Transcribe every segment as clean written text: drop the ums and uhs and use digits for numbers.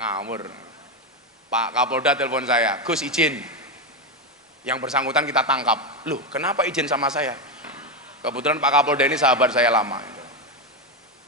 ngawur. Pak Kapolda telepon saya, Gus izin, yang bersangkutan kita tangkap. Loh, kenapa izin sama saya? Kebetulan Pak Kapolda ini sahabat saya lama.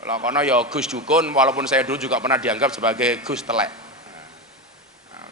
Kalau karena ya Gus Dukun, walaupun saya dulu juga pernah dianggap sebagai Gus Telek.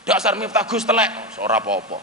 Dasar Miftah Gus Telek, ora apa-apa.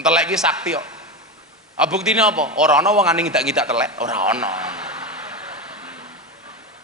Telek iki sakti kok. Buktine apa? Ora ana wong ngani ngidak-ngidak telek, ora ana.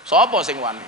Sapa sing wani?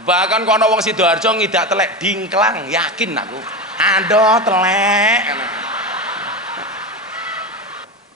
Bahkan kok ana wong Sidoarjo ngidak telek dingklang, yakin aku. Ando telek.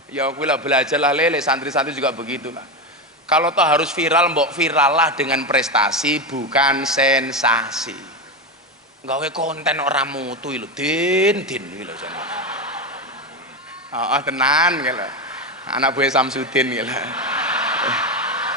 Ya kuwi lah belajar lah lele, santri-santri juga begitulah. Kalau toh harus viral, mbok viral lah dengan prestasi bukan sensasi. Gawe konten ora mutu lho, din iki lho jane. Tenan iki lho. Anak buah Samsudin iki lho.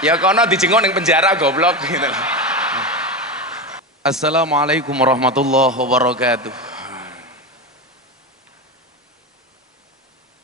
Ya kono dijenguk ning penjara goblok gitu lho. Assalamualaikum warahmatullahi wabarakatuh.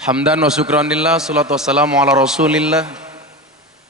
Hamdan wa syukranillah, salatu wassalamu ala rasulillah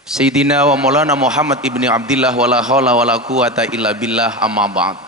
Sayyidina wa maulana Muhammad ibni Abdillah wa la hawla wa la quwata illa billah, amma ba'd.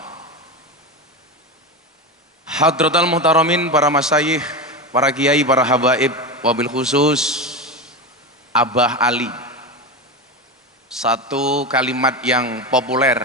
Hadratal muhtaramin, para masyayikh, para kiai, para habaib, wabil khusus Abah Ali. Satu kalimat yang populer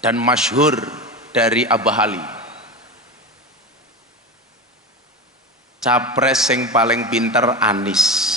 dan masyhur dari Abah Ali. Capres yang paling pinter Anies.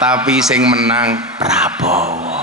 Tapi sing menang Prabowo.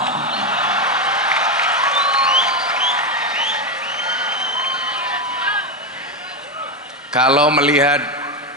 Kalau melihat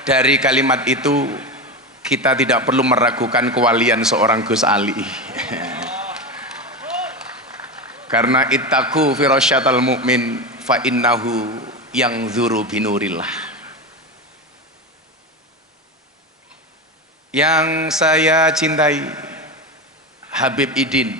dari kalimat itu, kita tidak perlu meragukan kewalian seorang Gus Ali. Karena ittaqu firasyatal mu'min fa innahu yang dzuru binurillah. Yang saya cintai, Habib Idin,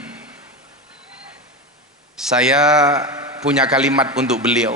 saya punya kalimat untuk beliau.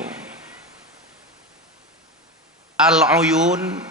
Al-uyun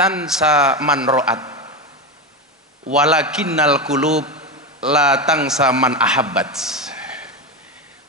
tansa man ro'at, walakinnal qulub la tansa man ahabbat.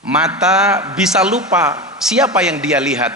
Mata bisa lupa siapa yang dia lihat,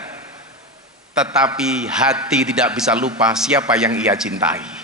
tetapi hati tidak bisa lupa siapa yang ia cintai.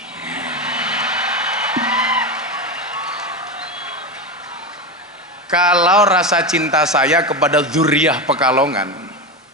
Kalau rasa cinta saya kepada dzurriyyah Pekalongan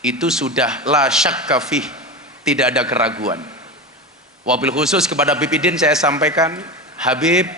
itu sudah la syakka fih, tidak ada keraguan. Wabil khusus kepada Habib Idin saya sampaikan, Habib,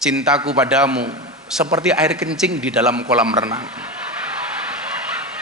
cintaku padamu seperti air kencing di dalam kolam renang.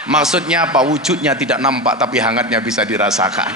Maksudnya apa? Wujudnya tidak nampak tapi hangatnya bisa dirasakan.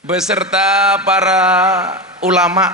Beserta para ulama,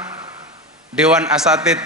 Dewan Asatid,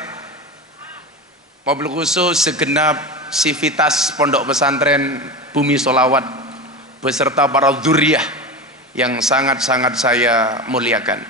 mobil khusus segenap sivitas Pondok Pesantren Bumi Sholawat, beserta para dzurriyyah yang sangat-sangat saya muliakan.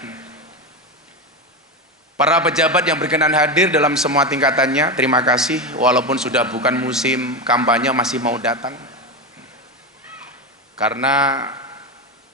Para pejabat yang berkenan hadir dalam semua tingkatannya, terima kasih. Walaupun sudah bukan musim kampanye, masih mau datang. Karena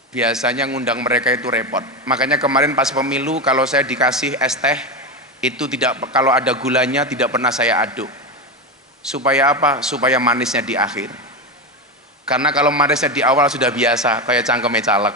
biasanya ngundang mereka itu repot. Makanya kemarin pas pemilu kalau saya dikasih es teh itu tidak, kalau ada gulanya tidak pernah saya aduk. Supaya apa? Supaya manisnya di akhir. Karena kalau manisnya di awal sudah biasa, kayak cangkeme caleg.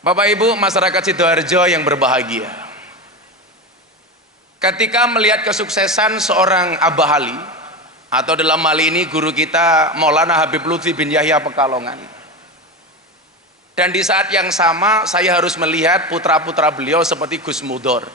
Bapak Ibu masyarakat Sidoarjo yang berbahagia, ketika melihat kesuksesan seorang Abah Ali, atau dalam hal ini guru kita Maulana Habib Lutfi bin Yahya Pekalongan, dan di saat yang sama saya harus melihat putra-putra beliau seperti Gus Mudor,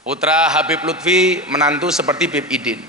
putra Habib Lutfi, menantu seperti Habib Idin.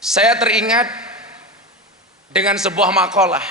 Saya teringat dengan sebuah makalah,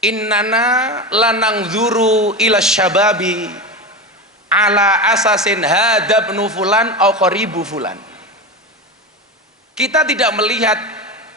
innana lanangzuru ila syababi ala asasin hadabnu fulan au qaribu fulan. Kita tidak melihat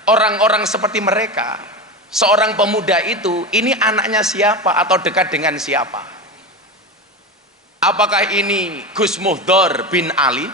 orang-orang seperti mereka. Seorang pemuda itu, ini anaknya siapa atau dekat dengan siapa. Apakah ini Gus Muhdor bin Ali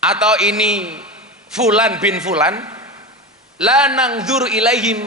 atau ini Fulan bin Fulan? La nangzur ilaihim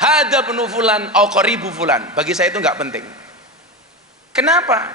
hadza bin Fulan au qaribu Fulan. Bagi saya itu nggak penting. Kenapa?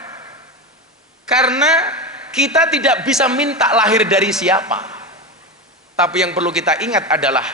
Karena kita tidak bisa minta lahir dari siapa. Tapi yang perlu kita ingat adalah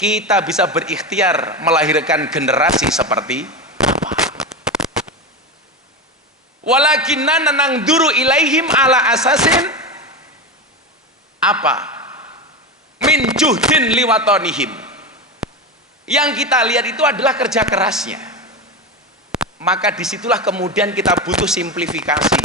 kita bisa berikhtiar melahirkan generasi seperti apa. Walakinna nangduru ilaihim ala asasin apa? Min juhdin liwatonihim. Yang kita lihat itu adalah kerja kerasnya. Maka disitulah kemudian kita butuh simplifikasi,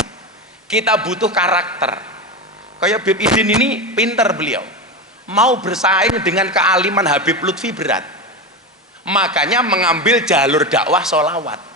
kita butuh karakter. Kayak Habib Idin ini pinter beliau, mau bersaing dengan kealiman Habib Lutfi berat, makanya mengambil jalur dakwah sholawat.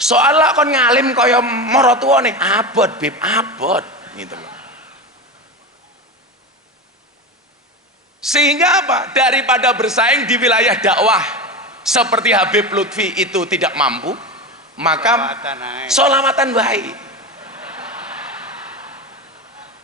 Soalnya kon ngalim kaya morotua nih, abot Bib, abot gitu loh. Sehingga apa? Daripada bersaing di wilayah dakwah seperti Habib Lutfi itu tidak mampu, maka sholawatan baik.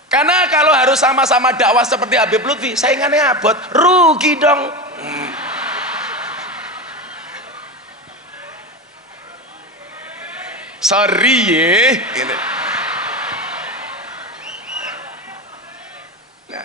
Karena kalau harus sama-sama dakwah seperti Habib Lutfi, saingannya abot, rugi dong. Sorry ya. Nah,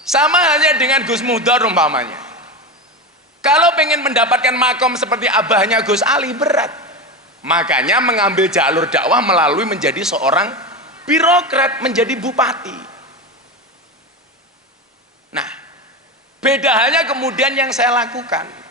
sama halnya dengan Gus Muhdor umpamanya. Kalau pengen mendapatkan makom seperti abahnya Gus Ali berat. Makanya mengambil jalur dakwah melalui menjadi seorang birokrat, menjadi bupati. Nah, beda halnya kemudian yang saya lakukan.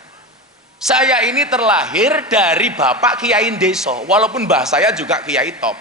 Saya ini terlahir dari bapak kiai deso, walaupun mbah saya juga kiai top.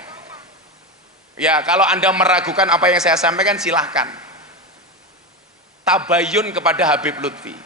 Ya, kalau Anda meragukan apa yang saya sampaikan silahkan. Tabayun kepada Habib Lutfi.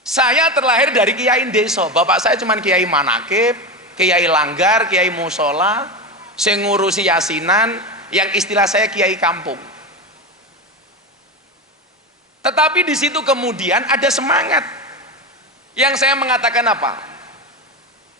Saya terlahir dari kiai deso, bapak saya cuma kiai manakib, kiai langgar, kiai musola, sing ngurusi yasinan, yang istilah saya kiai kampung. Tetapi di situ kemudian ada semangat yang saya mengatakan apa?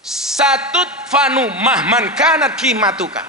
Satut fanu mahman kanat kimatuka.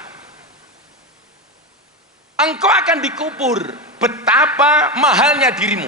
Engkau akan dikubur betapa mahalnya dirimu.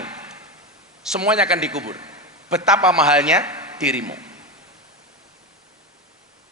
Semuanya akan dikubur. Betapa mahalnya dirimu.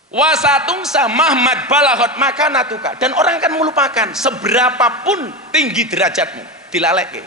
Wasatungsa mahmad balahot makanatuka, dan orang akan melupakan seberapapun tinggi derajatmu, dilaleke.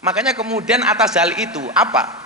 Makanya kemudian atas hal itu apa?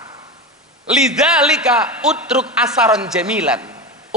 Lidzalika utruk asaron jamilan.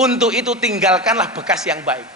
Untuk itu tinggalkanlah bekas yang baik.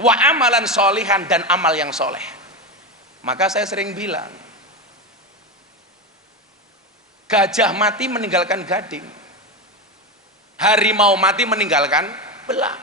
Wa amalan solihan, dan amal yang soleh. Maka saya sering bilang, gajah mati meninggalkan gading, harimau mati meninggalkan belang,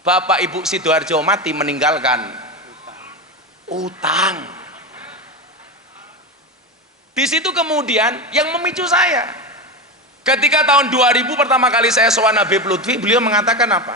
Bapak Ibu Sidoarjo mati meninggalkan utang. Di situ kemudian yang memicu saya, ketika tahun 2000 pertama kali saya sowan Habib Lutfi, beliau mengatakan apa?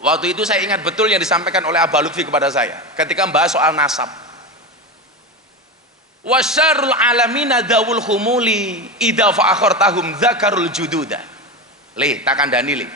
Waktu itu saya ingat betul yang disampaikan oleh Abah Lutfi kepada saya ketika membahas soal nasab. Wasyarul alamina dawul humuli idza fa'akhortahum dzakarul jududa. Le, tak kandani le.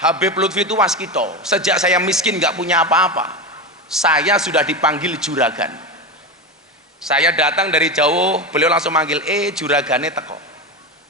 Habib Lutfi itu waskito. Sejak saya miskin nggak punya apa-apa, saya sudah dipanggil juragan. Saya datang dari jauh, beliau langsung manggil, juragane teko.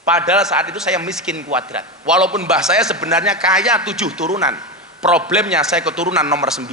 Padahal saat itu saya miskin kuadrat. Walaupun mbah saya sebenarnya kaya 7 turunan. Problemnya saya keturunan nomor 9.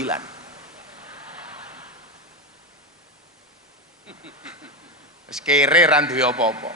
Kere randuwe apa-apa.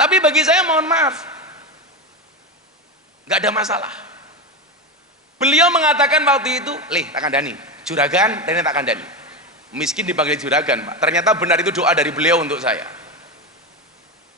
Tapi bagi saya mohon maaf, nggak ada masalah. Beliau mengatakan waktu itu, tak kandani, juragan dan tak kandani. Miskin dipanggil juragan, Pak. Ternyata benar itu doa dari beliau untuk saya.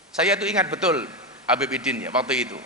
Saya itu ingat betul Habib Idin ya waktu itu.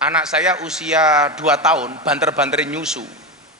Anak saya usia 2 tahun, banter-banterin nyusu.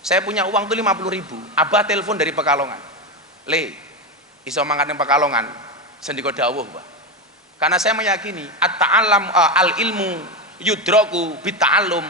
Saya punya uang tuh 50.000. Abah telepon dari Pekalongan. Iso mangan yang Pekalongan. Sendiko dawuh, Pak. Karena saya meyakini at-ta'allam al-ilmu yudroku bita'allum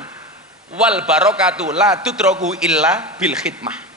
wal barokatu la tudroku illa bil khidmah.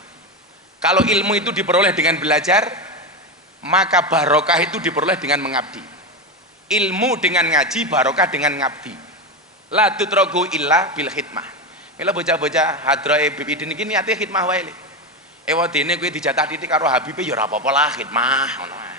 Kalau ilmu itu diperoleh dengan belajar, maka barokah itu diperoleh dengan mengabdi. ilmu dengan ngaji, barokah dengan ngabdi. La tutraku illa bil khidmah. Mila bocah-bocah hadrae Habib Idin iki niate khidmah wae le. Ewadene kuwi dijatah titik karo Habibe ya ora apa-apa lah khidmah ngono ae.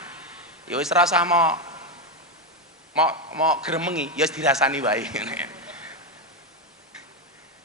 Ya wis rasa mau gremengi ya wis dirasani wae.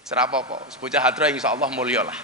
Ora apa-apa, bocah hadra insyaallah mulya lah.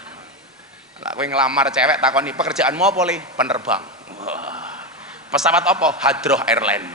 Lah kowe ngelamar cewek takoni pekerjaanmu apa le? Penerbang. Wah. Pesawat apa? Hadroh Airline.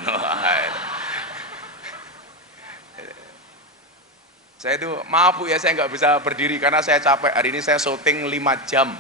Saya itu maaf Bu ya, saya nggak bisa berdiri karena saya capek. Hari ini saya syuting 5 jam,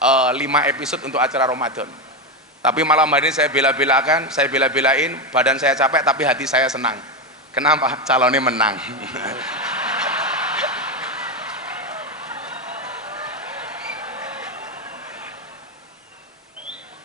5 episode untuk acara Ramadan. Tapi malam hari ini saya bela-belain, badan saya capek tapi hati saya senang. Kenapa? Calonnya menang.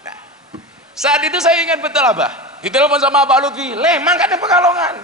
Nah, saat itu saya ingat betul Abah, ditelepon sama Pak Lutfi, "Le, mangkat di Pekalongan."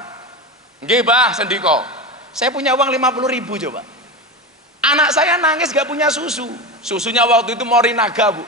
"Nggih, Bah, sendiko. Saya punya uang 50.000 coba." Anak saya nangis gak punya susu. Susunya waktu itu Morinaga Bu.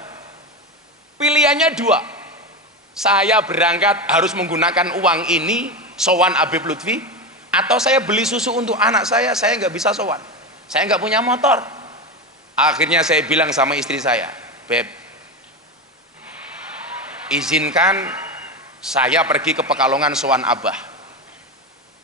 Pilihannya 2. Saya berangkat harus menggunakan uang ini sowan Habib Lutfi, atau saya beli susu untuk anak saya nggak bisa sowan. Saya nggak punya motor. Akhirnya saya bilang sama istri saya, "Beb, izinkan saya pergi ke Pekalongan sowan Abah."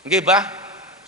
"Nggih, Bah.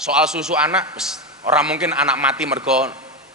Soal susu anak, orang mungkin anak mati mergo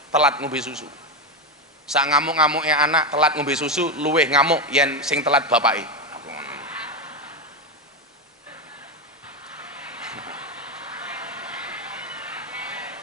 telat ngombe susu. Sak ngamuk-ngamuknya anak telat ngombe susu, luweh ngamuk yen sing telat bapake."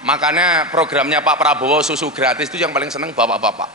Makanya programnya Pak Prabowo susu gratis itu yang paling seneng bapak-bapak.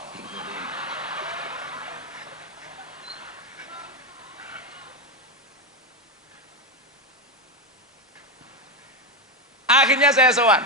Akhirnya saya sowan.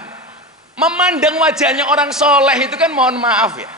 Memandang wajahnya orang soleh itu kan mohon maaf ya,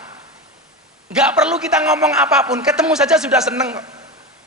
nggak perlu kita ngomong apapun, ketemu saja sudah seneng.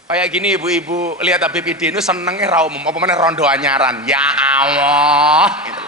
Kayak gini ibu-ibu lihat Habib Idin itu senengnya raum, apa mana rondo anyaran, ya Allah gitu.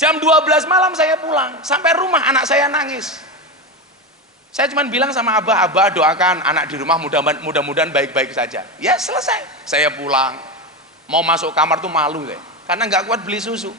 Jam 12 malam saya pulang, sampai rumah anak saya nangis. Saya cuma bilang sama Abah doakan anak di rumah mudah-mudahan baik-baik saja. Ya selesai. Saya pulang, mau masuk kamar tuh malu deh, karena nggak kuat beli susu.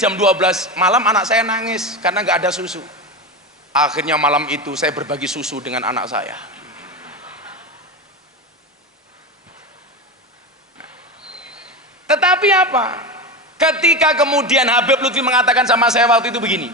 Jam 12 malam anak saya nangis karena nggak ada susu. Akhirnya malam itu saya berbagi susu dengan anak saya. Tetapi apa? Ketika kemudian Habib Lutfi mengatakan sama saya waktu itu begini,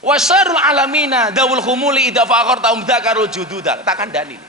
"Wasarul alamina dawul khumuli idza faqartum dzakarul jududal." Katakan dalil.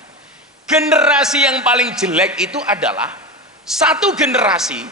Generasi yang paling jelek itu adalah satu generasi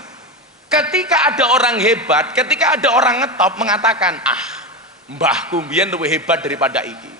ketika ada orang hebat, ketika ada orang ngetop mengatakan, mbahku mbiyen luwih hebat daripada iki.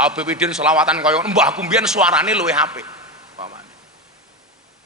Habib Idin selawatan kaya mbahku mbiyen suarane luwih apik.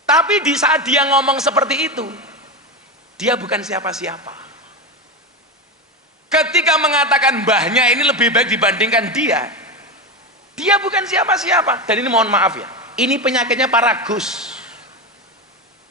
Tapi di saat dia ngomong seperti itu, dia bukan siapa-siapa. Ketika mengatakan mbahnya ini lebih baik dibandingkan dia bukan siapa-siapa. Dan ini mohon maaf ya, ini penyakitnya para Gus.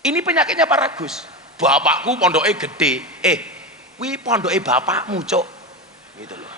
Ini penyakitnya para Gus. Bapakku pondoknya gede, wi pondoknya bapakmu cok, gitu loh.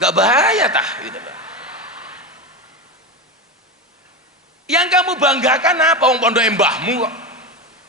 Gak bahaya tah, gitu loh. Yang kamu banggakan apa? Wong pondoknya mbahmu kok.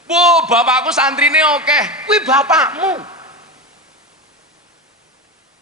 Bu, bapakku santrine oke, wih bapakmu.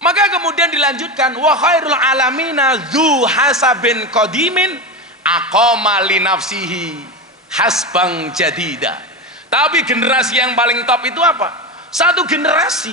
Maka kemudian dilanjutkan, wa khairul alamina dzu hasabin qadimin aqama li nafsihi hasbang jadida. Tapi generasi yang paling top itu apa? Satu generasi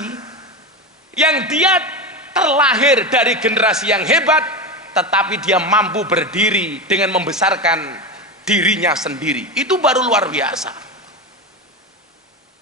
yang dia terlahir dari generasi yang hebat, tetapi dia mampu berdiri dengan membesarkan dirinya sendiri. Itu baru luar biasa.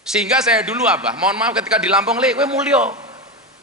Sehingga saya dulu Abah, mohon maaf ketika di Lampung, "Le, kowe mulya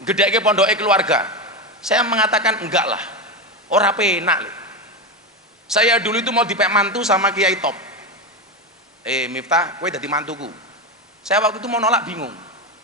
gedheke pondoke keluarga." Saya mengatakan enggak lah, ora penak le. Saya dulu itu mau dipek mantu sama Kiai Top. Miftah, kowe dadi mantuku. Saya waktu itu mau nolak bingung.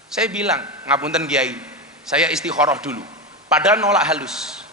Saya bilang, "Ngapunten Kiai, saya istikharah dulu." Padahal nolak halus.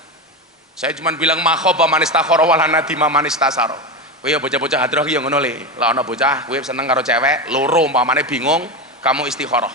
Saya cuma bilang makhoba manistakharah walana dima manistasaro. Kowe ya bocah-bocah hadroh ki ya ngono le. Lah ana bocah kowe seneng karo cewek, loro umpamane bingung, kamu istikharah.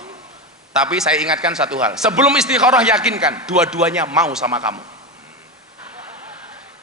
Tapi saya ingatkan satu hal, sebelum istikharah yakinkan dua-duanya mau sama kamu.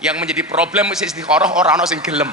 Yang menjadi problem wis istikharah ora ana sing gelem.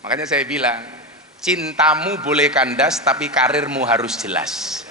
Makanya saya bilang, cintamu boleh kandas tapi karirmu harus jelas.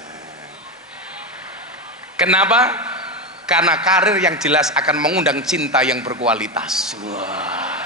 Kenapa? Karena karir yang jelas akan mengundang cinta yang berkualitas. Wah.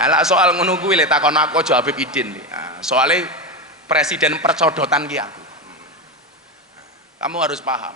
Ala soal ngono kuwi lek takon aku aja Habib Idin. Soalnya presiden percodotan ki aku. Kamu harus paham.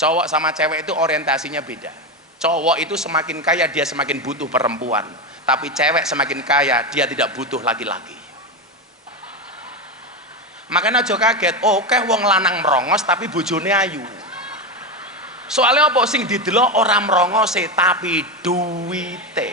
Cowok sama cewek itu orientasinya beda. Cowok itu semakin kaya dia semakin butuh perempuan. Tapi cewek semakin kaya dia tidak butuh laki-laki. Makanya aja kaget, oke wong lanang merongos tapi bojone ayu. Soalnya apa sing didelok ora merongose tapi duwite.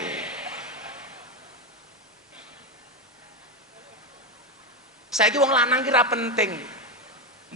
Saiki wong lanang ki ra penting.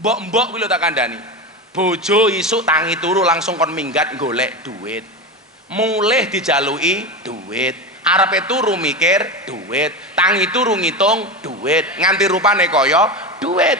Mbok-mbok kuwi lho tak kandhani. Bojo isuk tangi turu langsung kon minggat golek duit. Mulih dijaluki duit. Arepe turu mikir duit. Tangi turu ngitung duit. Nganti rupane kaya duit.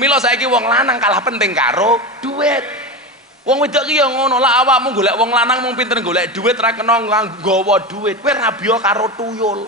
Mila saiki wong lanang kalah penting karo duit. Wong wedok ki ya ngono, lah awakmu golek wong lanang mung pinter golek duit ra kena nggawa duit. Kowe rabiya karo tuyul.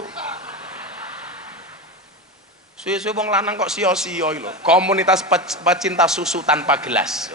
Suwe-suwe wong lanang kok sia-sia iki lho. Komunitas pecinta susu tanpa gelas.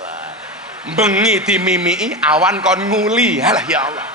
Bengi dimimiki awan kon nguli. Halah ya Allah.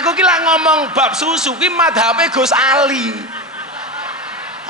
Aku ki lak ngomong bab susu ki madhabe Gus Ali.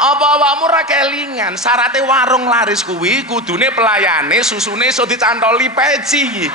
Apa awakmu ra kelingan syaratnya warung laris kuwi kudune pelayane susune iso dicantoli peci.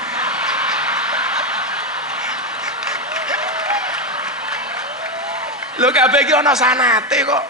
Lho kabeh iki ana sanate kok.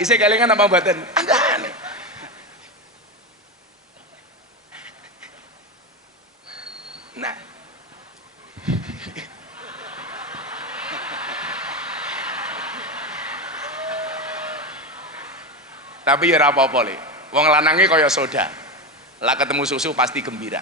Isih kelingan apa mboten? Andane. Nah. Tapi ya ora apa-apa le. Wong lanange kaya soda. Lah ketemu susu pasti gembira.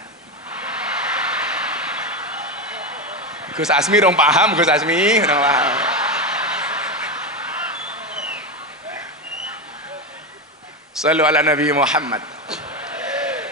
Gus Asmi rong paham, Gus Asmi rong paham. Shallu ala Nabi Muhammad.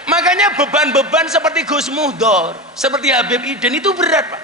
Makanya beban-beban seperti Gus Muhdor, seperti Habib Idin itu berat, Pak.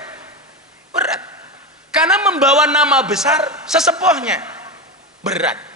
Berat. Karena membawa nama besar sesepuhnya. Berat.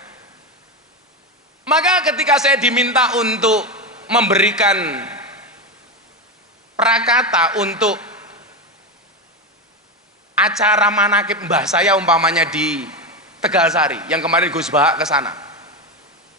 Maka ketika saya diminta untuk memberikan prakata untuk acara manakib mbah saya umpamanya di Tegalsari, yang kemarin Gus Bahak ke sana.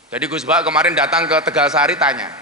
Jadi Gus Bahak kemarin datang ke Tegalsari tanya,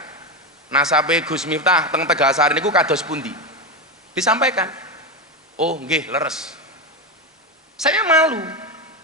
nasabe Gus Miftah teng Tegalsari niku kados pundi? Disampaikan. Oh, nggih, leres. Saya malu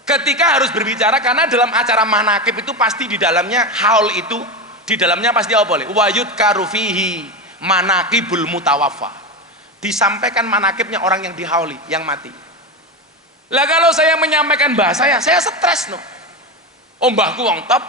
ketika harus berbicara karena dalam acara manakib itu pasti di dalamnya haul itu di dalamnya pasti apa boleh wayut karufihi manakibul mutawaffa, disampaikan manakibnya orang yang dihauli yang mati. Lah kalau saya menyampaikan bahasa saya stres no. Oh mbahku wong top.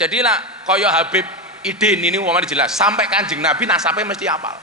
Jadilah kaya Habib Idin ini umpamanya jelas sampai Kanjeng Nabi nasabnya mesti hafal.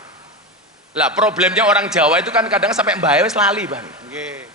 Lah problemnya orang Jawa itu kan kadang sampai mbah wis lali, Bang. Okay.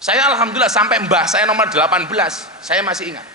Saya alhamdulillah sampai mbah saya nomor 18, saya masih ingat.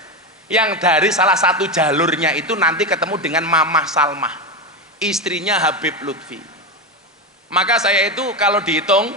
Yang dari salah satu jalurnya itu nanti ketemu dengan Mamah Salmah, istrinya Habib Lutfi. Maka saya itu kalau dihitung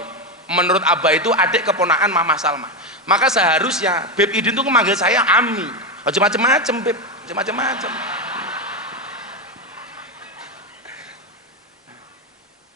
menurut Abah itu adik keponakan Mamah Salmah. Maka seharusnya Habib Idin itu memanggil saya Ami. Oh, macam-macam, Beb, macam-macam.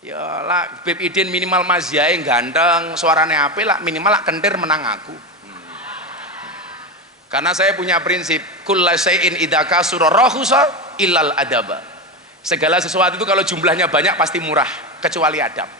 Ya lah Habib Idin minimal mazyae ganteng, suarane apik lah, minimal lah kentir menang aku. Karena saya punya prinsip kullu syai'in idza kasura rahusa illal adaba. Segala sesuatu itu kalau jumlahnya banyak pasti murah kecuali adab.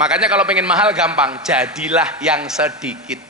Makanya kalau pengen mahal gampang, jadilah yang sedikit.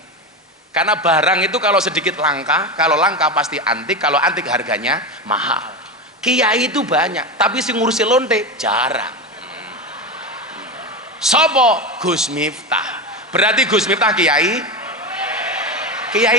Karena barang itu kalau sedikit langka, kalau langka pasti antik, kalau antik harganya mahal. Kiai itu banyak, tapi sing ngurusi lonte jarang. Sopo Gus Miftah, berarti Gus Miftah kiai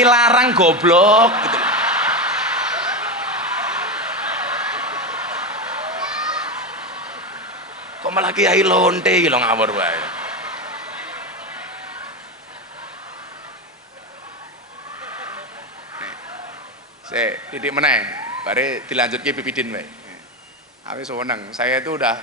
larang goblok gitu. Kok malah kiai lonte gitu ngawur wae. Saya didik meneh. bare dilanjut ke Bib Idin wae. Aku seneng, saya itu udah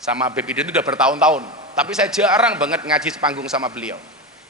sama Bib Idin itu udah bertahun-tahun, tapi saya jarang banget ngaji sepanggung sama beliau.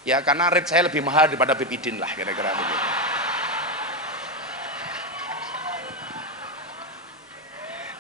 Ya karena rate saya lebih mahal daripada Bib Idin lah kira-kira begitu.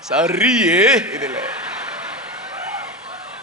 Sorry ya, gitu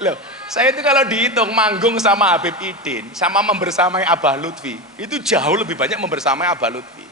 loh. Saya itu kalau dihitung manggung sama Habib Idin, sama membersamai Abah Lutfi, itu jauh lebih banyak membersamai Abah Lutfi.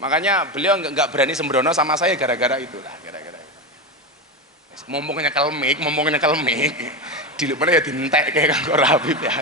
Makanya beliau nggak berani sembrono sama saya gara-gara itulah, gara-gara itu. Ngomongnya kelmik, di lupa ya dintek kayak kangkor Habib ya.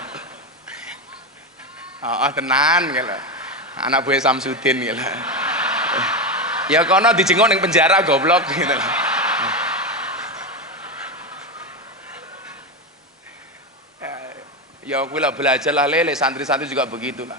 Oh, tenan gitu. Anak buah Samsudin gitu. Ya kono dijenguk ning penjara goblok gitu loh. Ya aku lah belajar lah lele, santri-santri juga begitulah.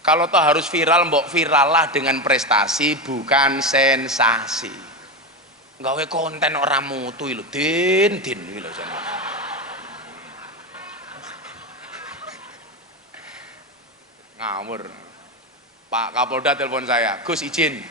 Kalau toh harus viral, mbok viral lah dengan prestasi bukan sensasi. Gawe konten orang mutu lho, din lho jane. Ngawur. Pak Kapolda telepon saya, Gus izin.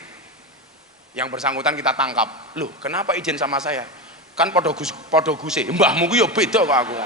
Yang bersangkutan kita tangkap. Loh, kenapa izin sama saya? Kan podo guse. Mbahmu ku yo beda kok aku.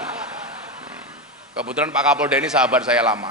Kebetulan Pak Kapolda ini sahabat saya lama.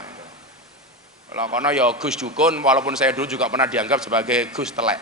Kalau kono ya Gus Dukun, walaupun saya dulu juga pernah dianggap sebagai Gus Telek.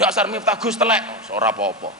Dasar Miftah Gus Telek, ora apa-apa.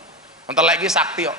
Telek iki sakti kok.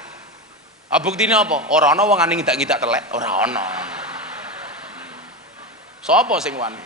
Buktine apa? Ora ana wong ngani ngidak-ngidak telek, ora ana. Sapa sing wani?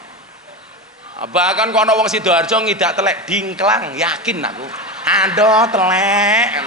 Bahkan kono wong Sidoarjo ngidak telek dingklang, yakin aku. Aduh telek.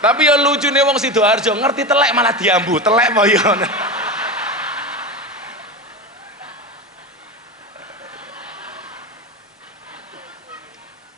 Tapi ya lucune wong Sidoarjo ngerti telek malah diambu, telek apa ya.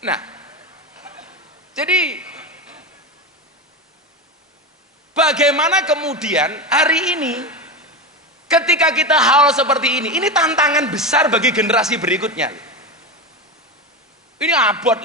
Nah, jadi bagaimana kemudian hari ini ketika kita hal seperti ini tantangan besar bagi generasi berikutnya. Ini abot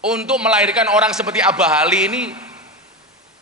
untuk melahirkan orang seperti Abah Ali ini.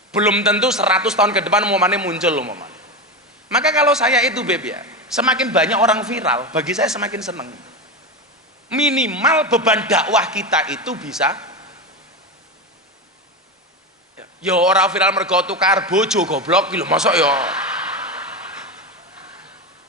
Belum tentu 100 tahun ke depan momennya muncul loh momen. Maka kalau saya itu Beb ya, semakin banyak orang viral, bagi saya semakin seneng. Minimal beban dakwah kita itu bisa ya orang viral mergo tukar bojo goblok gitu, masa ya.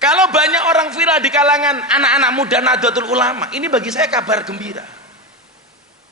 Kalau banyak orang viral di kalangan anak-anak muda Nahdlatul Ulama, ini bagi saya kabar gembira.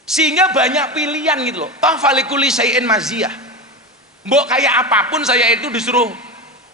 Sehingga banyak pilihan gitu loh. Toh falikuli syai'in maziyah. Mbok kayak apapun saya itu disuruh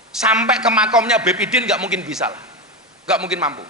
sampai ke makomnya Bib Idin nggak mungkin bisa lah, nggak mungkin mampu.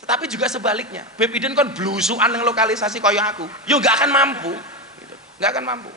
Tetapi juga sebaliknya, Bib Idin kan blusukan yang lokalisasi kayak aku, yo nggak akan mampu, gitu. Nggak akan mampu.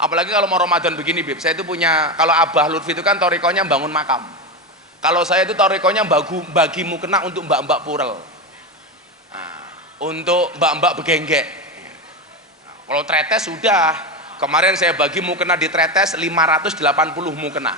Apalagi kalau mau Ramadan begini Bib, saya itu punya, kalau Abah Lutfi itu kan torikonya bangun makam. Kalau saya itu torikonya bagi mukena untuk mbak-mbak purel, untuk mbak-mbak begenggek. Kalau tretes sudah. Kemarin saya bagi mukena di tretes 580 mukena.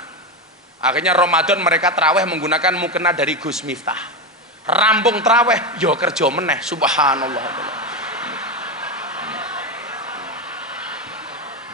Akhirnya Ramadan mereka terawih menggunakan mukena dari Gus Miftah. Rampung terawih, yo kerja meneh, subhanallah.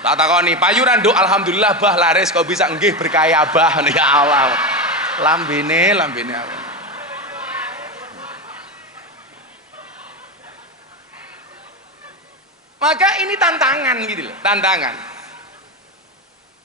Tak takoni payuran do alhamdulillah bah laris kok bisa nggih berkaya bah ya Allah. Lambene Allah. Maka ini tantangan gitu loh, tantangan.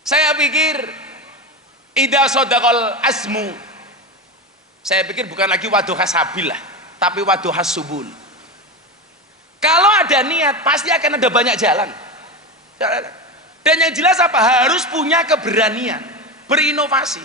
Saya pikir idza sadaqal asmu. Saya pikir bukan lagi waduhas sabil lah, tapi waduhas subul. Kalau ada niat pasti akan ada banyak jalan. Dan yang jelas apa? Harus punya keberanian, berinovasi.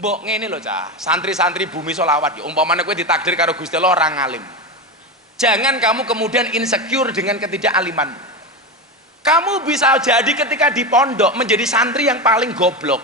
Mbok ngene lho cah, santri-santri bumi solawat ya umpamane kowe ditakdir karo Gusti Allah orang alim. Jangan kamu kemudian insecure dengan ketidakaliman. Kamu bisa jadi ketika di pondok menjadi santri yang paling goblok.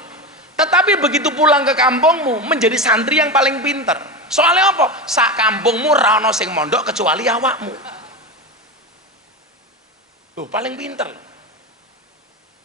Tetapi begitu pulang ke kampungmu menjadi santri yang paling pinter. Soalnya apa? Sak kampungmu ra ono sing mondok kecuali awakmu. Loh, paling pinter.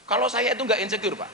Kalau saya itu nggak insecure Pak.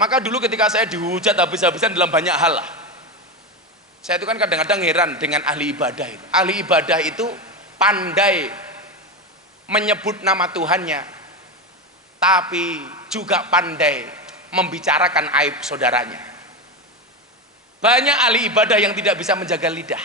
Maka dulu ketika saya dihujat habis-habisan dalam banyak hal lah. Saya itu kan kadang-kadang heran dengan ahli ibadah itu. Ahli ibadah itu pandai menyebut nama Tuhannya, tapi juga pandai membicarakan aib saudaranya. Banyak ahli ibadah yang tidak bisa menjaga lidah.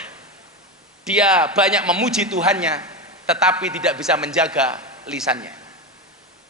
Dia banyak memuji Tuhannya, tetapi tidak bisa menjaga lisannya.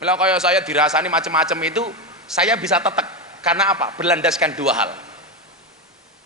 Kalau kayak saya dirasani macam-macam itu, saya bisa tetek. Karena apa? Berlandaskan dua hal.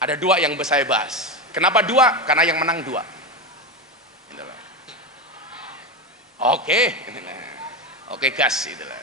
Ada dua yang saya bahas. Kenapa dua? Karena yang menang dua. Oke, oke gas itulah.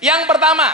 Yang pertama,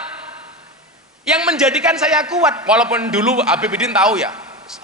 yang menjadikan saya kuat, walaupun dulu Habib Idin tahu ya,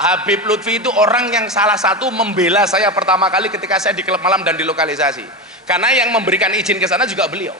Habib Lutfi itu orang yang salah satu membela saya pertama kali ketika saya di klub malam dan di lokalisasi. Karena yang memberikan izin ke sana juga beliau.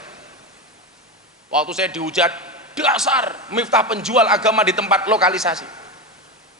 Waktu saya dihujat, dasar Miftah penjual agama di tempat lokalisasi.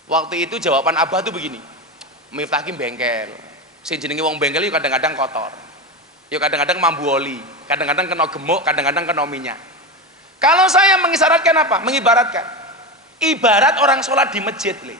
Waktu itu jawaban Abah tuh begini, Miftah ki bengkel. Sing jenenge wong bengkel itu kadang-kadang kotor. Ya kadang-kadang mambu oli, kadang-kadang kena gemuk, kadang-kadang kena minyak. Kalau saya mengisyaratkan apa? Mengibaratkan. Ibarat orang sholat di masjid, Le.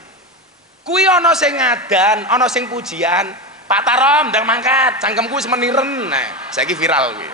Kui ono sing ngadan, ono sing pujian, Pak Tarom ndang mangkat, cangkemku wis meniren. Nah, saiki viral kuwi.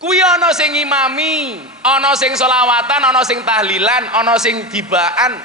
Kui ono sing ngimami, ono sing sholawatan, ono sing tahlilan, ono sing dibaan,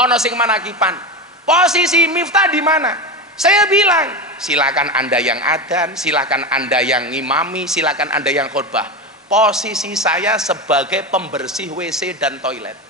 ono sing manakipan. Posisi Miftah di mana? Saya bilang, silakan Anda yang adzan, silakan Anda yang ngimami, silakan Anda yang khutbah. Posisi saya sebagai pembersih WC dan toilet.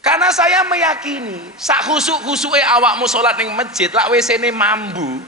Karena saya meyakini, sak khusuk-khusuke awakmu sholat ning masjid, lak WC-ne mambu,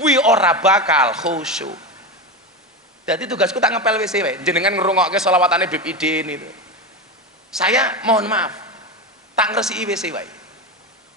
kuwi ora bakal khusyuk. Jadi tugasku tak ngepel WC wae, jenengan ngrungokke sholawatane Habib Idin itu. Saya mohon maaf, tak ngresiki WC wae.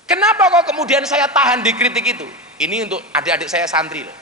Kenapa kok kemudian saya tahan dikritik itu? Ini untuk adik-adik saya santri loh.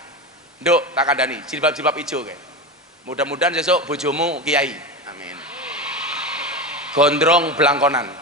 Nduk, tak kandani, jilbab-jilbab hijau kayak. Mudah-mudahan besok bojomu kiai. Amin. Gondrong belangkonan. Amin.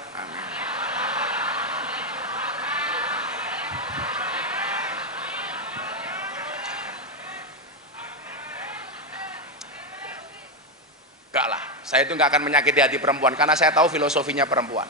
Enggak lah, saya itu nggak akan menyakiti hati perempuan karena saya tahu filosofinya perempuan.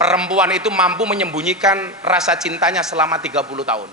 Perempuan itu mampu menyembunyikan rasa cintanya selama 30 tahun.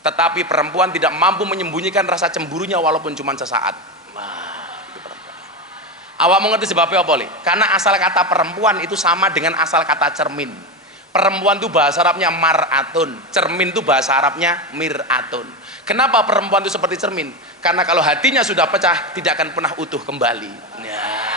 Tetapi perempuan tidak mampu menyembunyikan rasa cemburunya walaupun cuma sesaat. Nah, itu perempuan. Awak mengerti sebabnya apa, Le? Karena asal kata perempuan itu sama dengan asal kata cermin. Perempuan itu bahasa Arabnya mar'atun, cermin itu bahasa Arabnya mir'atun. Kenapa perempuan itu seperti cermin? Karena kalau hatinya sudah pecah, tidak akan pernah utuh kembali. Nah.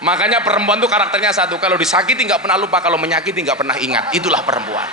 Makanya perempuan itu karakternya satu, kalau disakiti nggak pernah lupa, kalau menyakiti nggak pernah ingat. Itulah perempuan.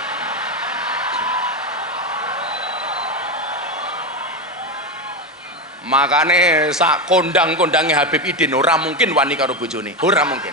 Makanya sak kondang-kondangnya Habib Idin ora mungkin wani karo bojone, ora mungkin.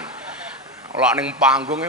Lak ning panggung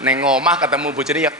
ning omah ketemu bojone ya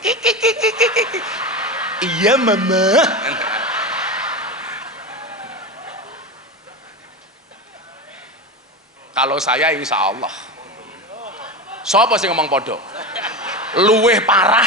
iya mama. Kalau saya insya Allah, sapa sing ngomong podo, luweh parah,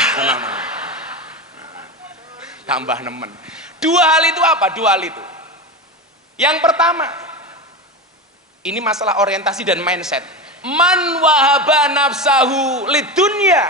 tambah nemen. Dua hal itu apa? Dua hal itu. Yang pertama, ini masalah orientasi dan mindset. Man wahaba nafsahu lidunya,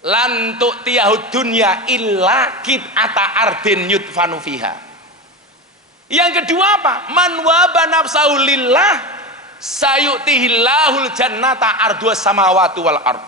lan tu'tiyahu dunya illa qit'ata ardin yudfanu fiha. Yang kedua apa? Man wahaba nafsahu lillah sayu'tihillahul jannata ardhuas samawati wal ard.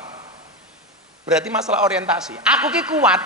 Berarti masalah orientasi. Aku ki kuat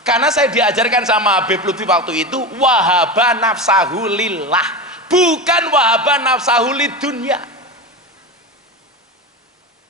karena saya diajarkan sama Habib Lutfi waktu itu wahaba nafsahu lillah, bukan wahaba nafsahu lidunya.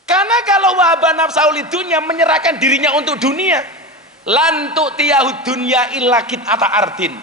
Karena kalau wahaba nafsahu lidunya menyerahkan dirinya untuk dunia, lan tu'tiyahu dunya illa qit'ata ardin.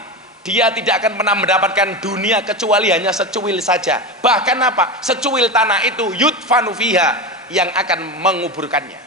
Dia tidak akan pernah mendapatkan dunia kecuali hanya secuil saja. Bahkan apa? Secuil tanah itu yudfanu fiha, yang akan menguburkannya.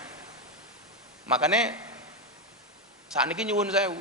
Makanya saat ini nyuwun sewu.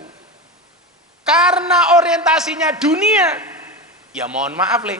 Karena orientasinya dunia, ya mohon maaf Le,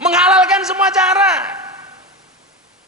menghalalkan semua cara.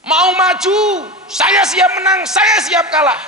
Mau maju, saya siap menang, saya siap kalah.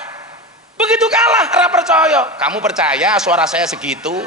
Begitu kalah, ora percaya. Kamu percaya suara saya segitu?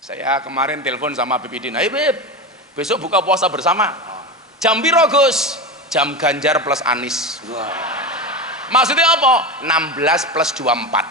Saya kemarin telepon sama Habib Idin, ayo Beb, besok buka puasa bersama. Jam piro Gus? Jam Ganjar plus Anies. Wah. Maksudnya apa? 16 plus 24.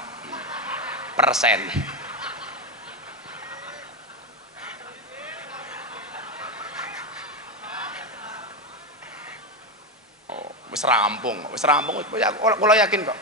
Wis rampung. Kalau yakin kok.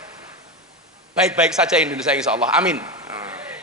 Baik-baik saja Indonesia insyaallah. Amin.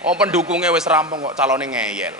Oh pendukungnya wis rampung kok calonnya ngeyel.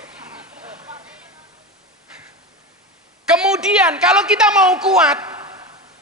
Kemudian kalau kita mau kuat,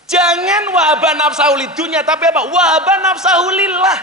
jangan wahaba nafsahu lidunya, tapi apa? Wahaba nafsahu lillah.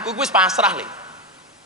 Aku wis pasrah li.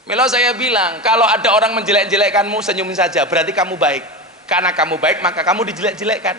Milo saya bilang, kalau ada orang menjelek-jelekkanmu, senyumin saja, berarti kamu baik. Karena kamu baik, maka kamu dijelek-jelekkan.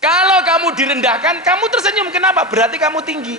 Kalau kamu direndahkan, kamu tersenyum. Kenapa? Berarti kamu tinggi.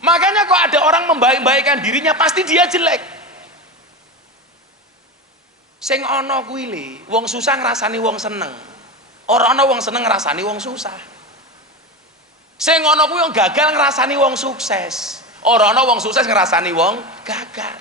Makanya kok ada orang membaik-baikkan dirinya, pasti dia jelek. Sing ana kuwi le, wong susah ngrasani wong seneng. Ora ana wong seneng ngrasani wong susah. Sing ana kuwi wong gagal ngrasani wong sukses. Ora ana wong sukses ngrasani wong gagal.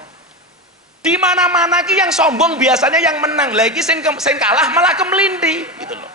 Di mana-mana ki yang sombong biasanya yang menang. Lah iki sing kalah malah kemelinti gitu loh.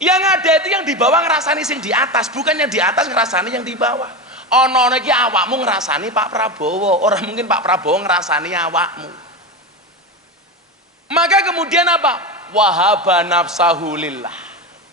Yang ada itu yang di bawah ngerasani sing di atas, bukan yang di atas ngerasani yang di bawah. Ono iki awakmu ngerasani Pak Prabowo, orang mungkin Pak Prabowo ngerasani awakmu. Maka kemudian apa? Wahaba nafsahu lillah,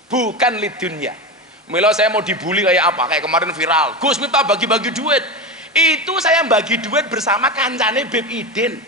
bukan lidunya. Milo saya mau dibully kayak apa? Kayak kemarin viral, Gus Miftah bagi-bagi duit. Itu saya bagi duit bersama kancane Beb Idin,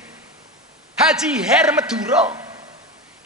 Haji Her Meduro.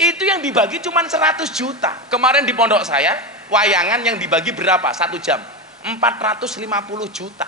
Itu yang dibagi cuma 100 juta. Kemarin di pondok saya, wayangan yang dibagi berapa? 1 jam? 450 juta.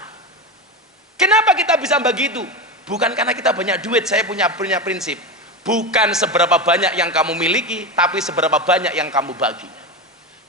Kenapa kita bisa bagi itu? Bukan karena kita banyak duit. Saya punya prinsip. Bukan seberapa banyak yang kamu miliki, tapi seberapa banyak yang kamu bagi.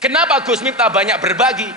Kenapa Gus Miftah banyak berbagi?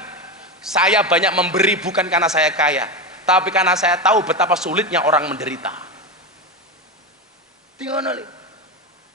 Saya banyak memberi bukan karena saya kaya, tapi karena saya tahu betapa sulitnya orang menderita.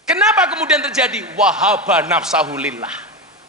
Kenapa kemudian terjadi wahaba nafsahu lillah?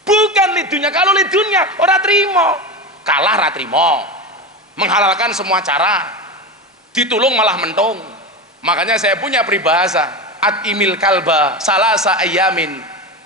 Bukan lidunya. Kalau lidunya orang terima, kalah ra trimo, menghalalkan semua cara, ditulung malah mentung. Makanya saya punya peribahasa, at-imil kalba salasa ayamin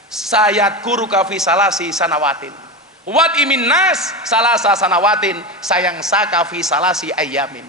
sayat kuruka fi salasi sanawatin, wat imin nas salasa sanawatin sayang saka fi salasi ayamin.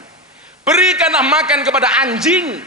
Berikanlah makan kepada anjing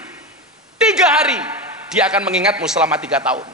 3 hari, dia akan mengingatmu selama 3 tahun.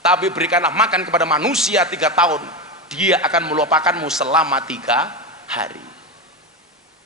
Tapi berikanlah makan kepada manusia 3 tahun, dia akan melupakanmu selama 3 hari.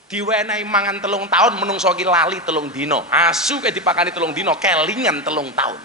Diwenehi mangan 3 tahun menungso ki lali 3 dino, asu ke dipakani 3 dino, kelingan 3 tahun.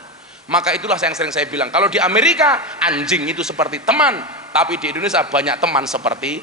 Maka itulah yang sering saya bilang, kalau di Amerika anjing itu seperti teman, tapi di Indonesia banyak teman seperti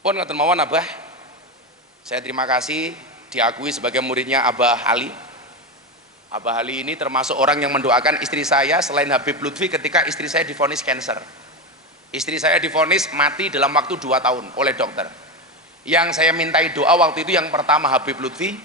pun ngoten mawon Abah. Saya terima kasih diakui sebagai muridnya Abah Ali. Abah Ali ini termasuk orang yang mendoakan istri saya selain Habib Lutfi ketika istri saya divonis kanker. Istri saya divonis mati dalam waktu 2 tahun oleh dokter. Yang saya mintai doa waktu itu yang pertama Habib Lutfi,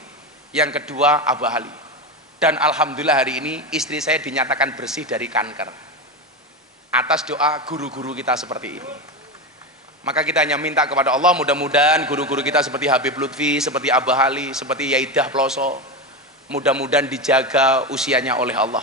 yang kedua Abah Ali. Dan alhamdulillah hari ini istri saya dinyatakan bersih dari kanker atas doa guru-guru kita seperti ini. Maka kita hanya minta kepada Allah, mudah-mudahan guru-guru kita seperti Habib Lutfi, seperti Abah Ali, seperti Yaidah Ploso, mudah-mudahan dijaga usianya oleh Allah,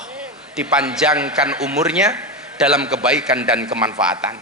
dipanjangkan umurnya dalam kebaikan dan kemanfaatan.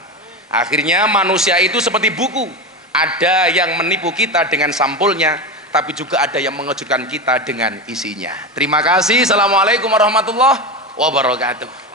Akhirnya manusia itu seperti buku, ada yang menipu kita dengan sampulnya, tapi juga ada yang mengejutkan kita dengan isinya. Terima kasih. Assalamualaikum warahmatullahi wabarakatuh.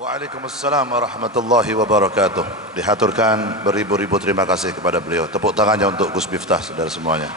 Waalaikumsalam warahmatullahi wabarakatuh. Dihaturkan beribu-ribu terima kasih kepada beliau. Tepuk tangannya untuk Gus Miftah saudara semuanya.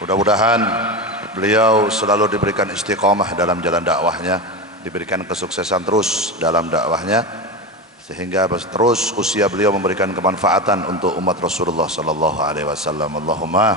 Mudah-mudahan beliau selalu diberikan istiqomah dalam jalan dakwahnya, diberikan kesuksesan terus dalam dakwahnya, sehingga terus usia beliau memberikan kemanfaatan untuk umat Rasulullah sallallahu alaihi wasallam. Allahumma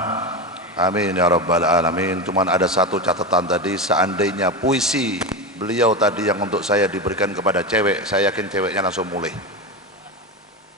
amin ya rabbal alamin. Cuman ada satu catatan tadi, seandainya puisi beliau tadi yang untuk saya diberikan kepada cewek, saya yakin ceweknya langsung mulai.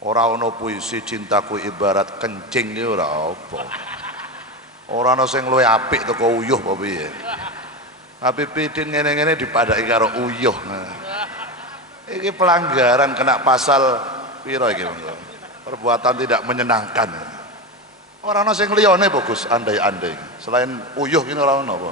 Ora ono puisi cintaku ibarat kencing iki ora apa. Ora ono sing luwih apik teko uyuh apa piye. Habib Idin ngene-ngene dipadaki karo uyuh. Iki pelanggaran, kena pasal piro iki, Bang? Perbuatan tidak menyenangkan. Ora ono sing liyane bagus andai-andai. Selain uyuh ini ora ono apa.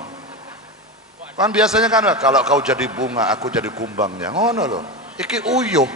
Kan biasanya kan kalau kau jadi bunga aku jadi kumbangnya, ngono loh. Iki uyuh.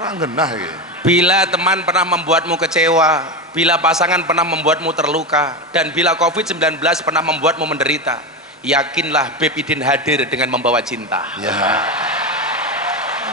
Ora genah iki. Bila teman pernah membuatmu kecewa, bila pasangan pernah membuatmu terluka, dan bila COVID-19 pernah membuatmu menderita, yakinlah Beb Idin hadir dengan membawa cinta. Ya.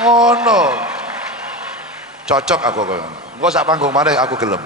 Oh no. Cocok aku koyo. Engko sak panggung maneh aku gelem.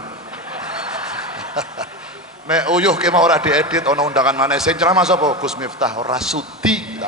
Nek uyuh ki mau ora diedit ana undangan maneh sing ceramah sapa? Gus Miftah ora sudi.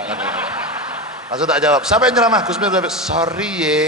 Langsung tak jawab, siapa yang ceramah? Gus Miftah. Sorry ye.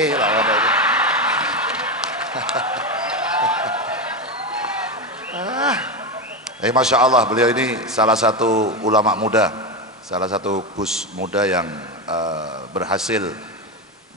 Masya Allah, beliau ini salah satu ulama muda, salah satu gus muda yang berhasil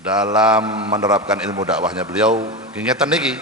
dalam menerapkan ilmu dakwahnya. Beliau ngingetan niki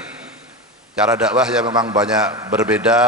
cara dakwah yang memang banyak berbeda.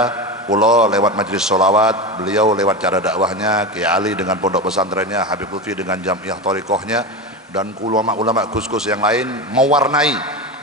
Pulau lewat majelis sholawat, beliau lewat cara dakwahnya, Kiai Ali dengan pondok pesantrennya, Habib Lutfi dengan jamiah thariqahnya, dan ulama-ulama gus-gus yang lain mewarnai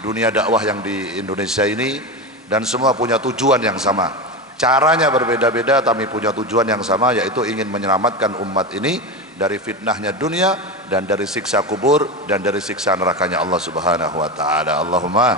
dunia dakwah yang di Indonesia ini, dan semua punya tujuan yang sama. Caranya berbeda-beda tapi punya tujuan yang sama, yaitu ingin menyelamatkan umat ini dari fitnahnya dunia dan dari siksa kubur dan dari siksa nerakanya Allah Subhanahu wa taala. Allahumma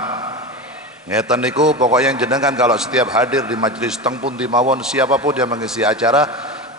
ngeten niku. Pokoknya yang jenengan kalau setiap hadir di majelis teng pundi mawon, siapapun yang mengisi acara,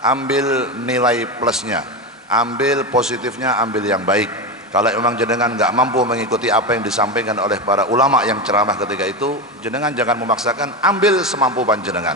ambil nilai plusnya, ambil positifnya, ambil yang baik. Kalau memang jenengan nggak mampu mengikuti apa yang disampaikan oleh para ulama yang ceramah ketika itu, jenengan jangan memaksakan, ambil semampu panjenengan.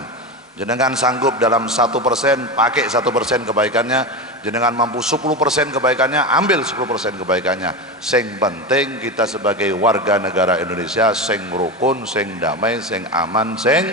Jenengan sanggup dalam 1%, pakai 1% kebaikannya. Jenengan mampu 10% kebaikannya, ambil 10% kebaikannya. Sing penting kita sebagai warga negara Indonesia sing rukun, sing damai, sing aman, sing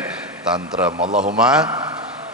tentrem. Allahumma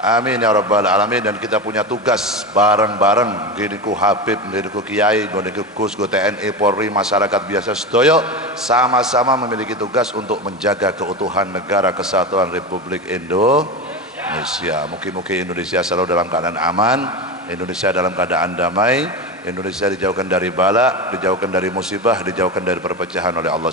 amin ya rabbal alamin. Dan kita punya tugas bareng-bareng, giniku Habib, giniku Kiai, giniku Gus, go TNI, Polri, masyarakat biasa sedoyo, sama-sama memiliki tugas untuk menjaga keutuhan negara kesatuan Republik Indonesia. Mungkin Indonesia selalu dalam keadaan aman, Indonesia dalam keadaan damai, Indonesia dijauhkan dari bala, dijauhkan dari musibah, dijauhkan dari perpecahan oleh Allah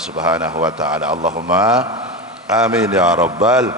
Subhanahu wa taala. Allahumma amin ya rabbal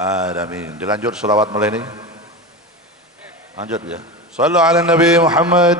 alamin. Dilanjut selawat mulai ini. Lanjut ya. Sallu ala Nabi Muhammad.